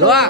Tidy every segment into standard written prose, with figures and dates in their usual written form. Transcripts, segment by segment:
দোয়া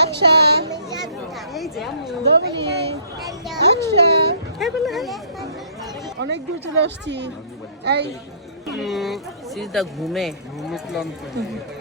Action! Dominic! Action! অনেক দূর চলে আসছি। এই সিজদা ঘুমে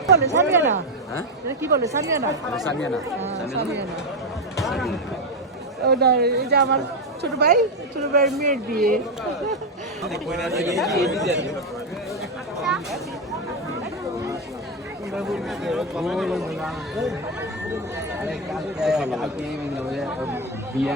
বলে সামিয়ানা, হ্যাঁ এটা কি বলে সামিয়ানা? সামিয়ানা সামিয়ানা। ওটা এই যে আমার ছোট ভাইয়ের মেয়ের বিয়ে। বিয়ে